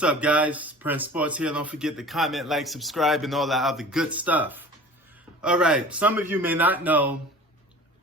What's up, guys? Prince Sports here. Don't forget to comment, like, subscribe, and all that other good stuff. All right, some of you may not know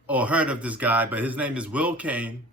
or heard of this guy, but his name is Cain.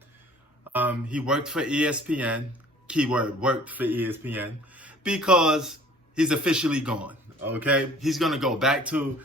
He worked for ESPN, keyword worked for ESPN, because he's officially gone, okay? He's going to go back to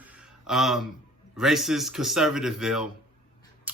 racist Conservativeville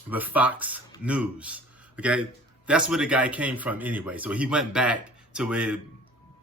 with Fox News, okay? That's where the guy came from anyway. So he went back to where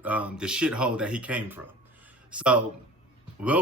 the shithole that he came from. So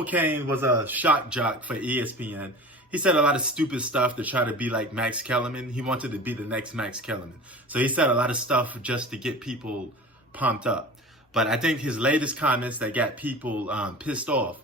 Cain was a shock jock for ESPN. He said a lot of stupid stuff to try to be like Max Kellerman. He wanted to be the next Max Kellerman. So he said a lot of stuff just to get people pumped up. But I think his latest comments that got people pissed off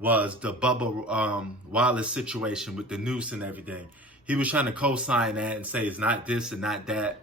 was the Bubba Wallace situation with the noose and everything. He was trying to co-sign that and say it's not this and not that.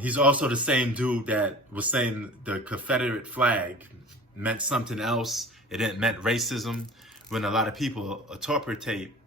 He's also the same dude that was saying the Confederate flag meant something else. It didn't meant racism, when a lot of people interpret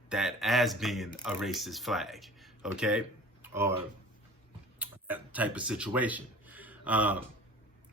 that as being a racist flag, okay? Or that type of situation.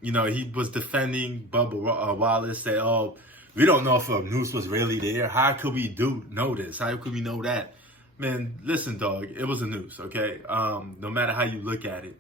He was defending Bubba Wallace, said, oh, we don't know if a noose was really there. How could we know this? How could we know that? Man, listen, dog, it was a noose, okay? No matter how you look at it,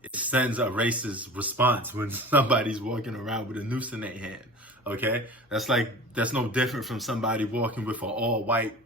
it sends a racist response when somebody's walking around with a noose in their hand, okay? That's no different from somebody walking with an all white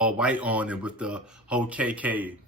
on and with the whole KK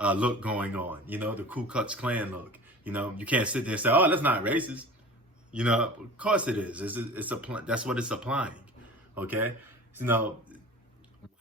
look going on, the Ku Klux Klan look. You can't sit there and say, oh, that's not racist. Of course it is. That's what it's applying, okay?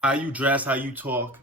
How you dress, how you talk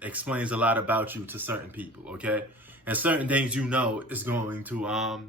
explains a lot about you to certain people, okay? And certain things is going to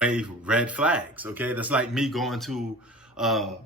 wave red flags, okay? That's like me going to, a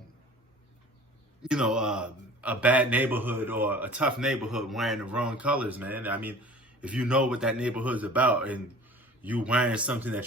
bad neighborhood or a tough neighborhood wearing the wrong colors, man. I mean, if you know what that neighborhood's about and you wearing something that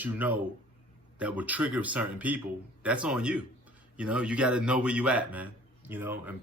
that would trigger certain people, that's on you. You got to know where you at, man, and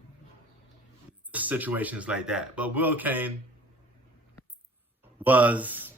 situations like that. But Cain was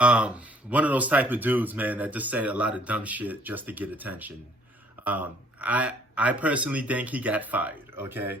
one of those type of dudes, man, that just say a lot of dumb shit just to get attention. I personally think he got fired, okay?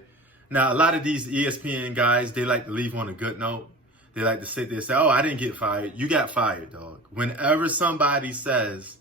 Now, a lot of these ESPN guys, they like to leave on a good note. They like to sit there and say, oh, I didn't get fired. You got fired, dog. Whenever somebody says,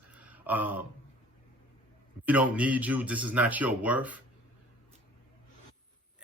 we don't need you, this is not your worth,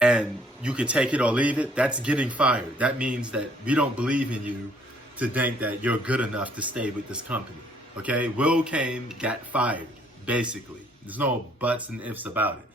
and you can take it or leave it, that's getting fired. That means that we don't believe in you to think that you're good enough to stay with this company, okay? Cain got fired, basically. There's no buts and ifs about it.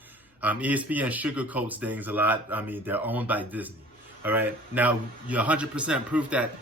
ESPN sugarcoats things a lot. I mean, they're owned by Disney, all right? Now, you're 100% proof that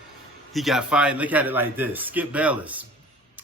he got fired. Look at it like this. Skip Bayless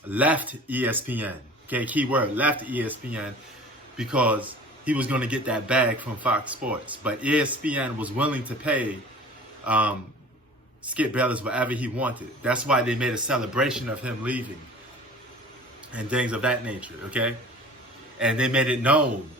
left ESPN, okay? Keyword, left ESPN because he was going to get that bag from Fox Sports. But ESPN was willing to pay Skip Bayless whatever he wanted. That's why they made a celebration of him leaving and things of that nature, okay? And they made it known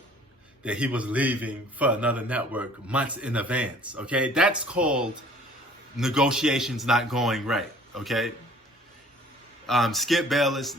that he was leaving for another network months in advance, okay? That's called negotiations not going right, okay? Skip Bayless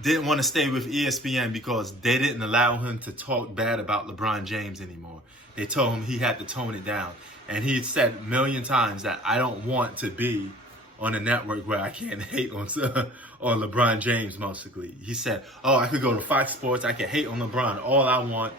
didn't want to stay with ESPN because they didn't allow him to talk bad about LeBron James anymore. They told him he had to tone it down. And he said a million times that I don't want to be on a network where I can't hate on LeBron James, mostly. He said, oh, I could go to Fox Sports, I could hate on LeBron all I want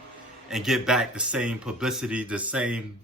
and get back the same publicity, the same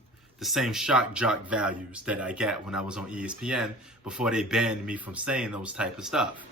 shock jock values that I got when I was on ESPN before they banned me from saying those type of stuff.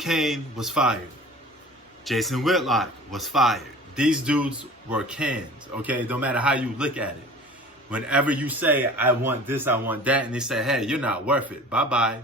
Cain was fired. Jason Whitlock was fired. These dudes were canned, okay? No matter how you look at it. Whenever you say, I want this, I want that, and they say, hey, you're not worth it, bye-bye,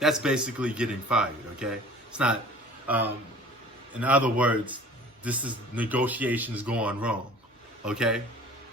that's basically getting fired, okay? It's not, in other words, this is negotiations going wrong, okay?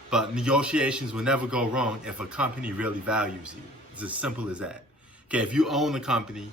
But negotiations will never go wrong if a company really values you. It's as simple as that. Okay, if you own a company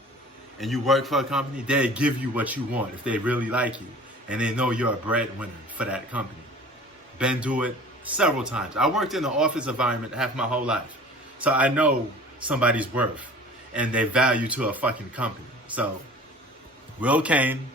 and you work for a company, they give you what you want if they really like you and they know you're a breadwinner for that company. Been do it several times. I worked in the office environment half my whole life. So I know somebody's worth and their value to a fucking company. So Will Cain,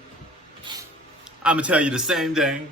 I'm going to tell you the same thing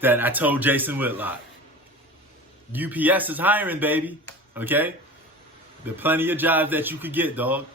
that I told Jason Whitlock. UPS is hiring, baby. Okay? There are plenty of jobs that you could get, dog.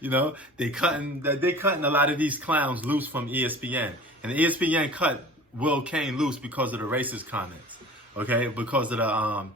You know, they cutting a lot of these clowns loose from ESPN. And ESPN cut Will Cain loose because of the racist comments. Okay? Because of the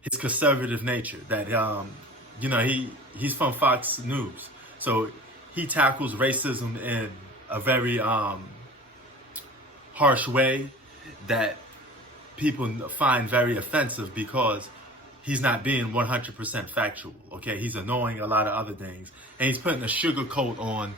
his conservative nature. That you know, he's from Fox News. So he tackles racism in a very harsh way that people find very offensive because he's not being 100% factual, okay? He's annoying a lot of other things. And he's putting a sugar coat on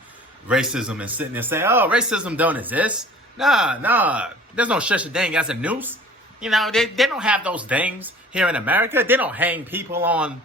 racism and sitting there saying, oh, racism don't exist. Nah. There's no such a thing as a noose. You know, they don't have those things here in America. They don't hang people on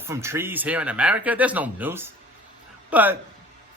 from trees here in America. There's no noose. But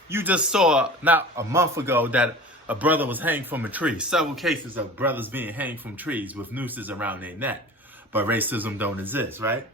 you just saw not a month ago that a brother was hanged from a tree. Several cases of brothers being hanged from trees with nooses around their neck. But racism don't exist, right?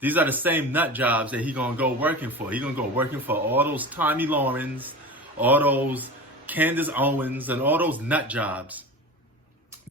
These are the same nut jobs that he gonna go working for. He gonna go working for all those Tommy Laurens, all those Candace Owens, and all those nut jobs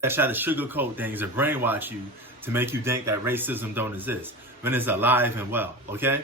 that try to sugarcoat things and brainwash you to make you think that racism don't exist when it's alive and well, okay?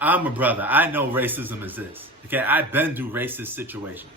I'm a brother. I know racism exists, okay? I've been through racist situations.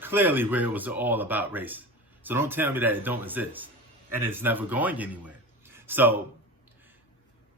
Clearly where it was all about race. So don't tell me that it don't exist. And it's never going anywhere. So,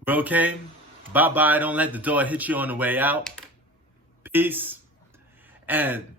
Will Cain, bye-bye. Don't let the door hit you on the way out. Peace. And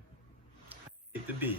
I hate the beer.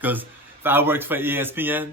Because if I worked for ESPN,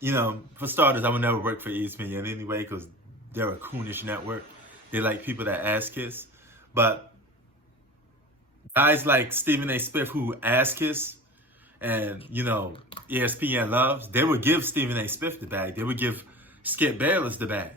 you know, for starters, I would never work for ESPN anyway because they're a coonish network. They like people that ass kiss. But guys like Stephen A. Smith who ass kiss, and, you know, ESPN loves, they would give Stephen A. Smith the bag. They would give Skip Bayless the bag.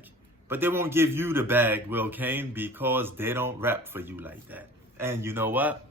But they won't give you the bag, Will Cain, because they don't rep for you like that. And you know what?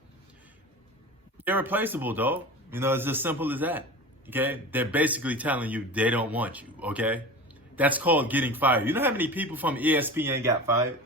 They're replaceable, though. You know, it's as simple as that. Okay? They're basically telling you they don't want you, okay? That's called getting fired. You know how many people from ESPN got fired?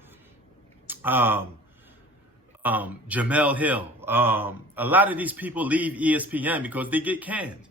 Jamel Hill. A lot of these people leave ESPN because they get canned.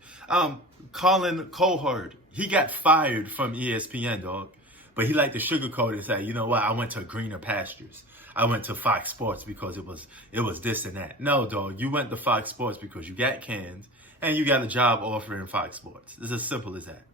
Colin Cowherd, he got fired from ESPN, dog. But he liked to sugarcoat it and say, you know what, I went to greener pastures. I went to Fox Sports because it was this and that. No, dog, you went to Fox Sports because you got canned and you got a job offer in Fox Sports. It's as simple as that.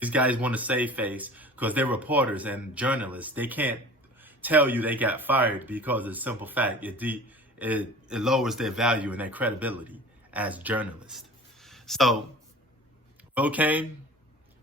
These guys want to save face because they're reporters and journalists. They can't tell you they got fired because it's a simple fact. It lowers their value and their credibility as journalists. So, Will Cain,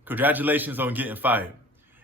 congratulations on getting fired.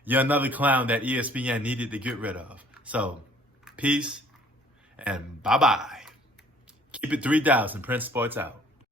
You're another clown that ESPN needed to get rid of. So, peace and bye-bye. Keep it 3000. Prince Sports out.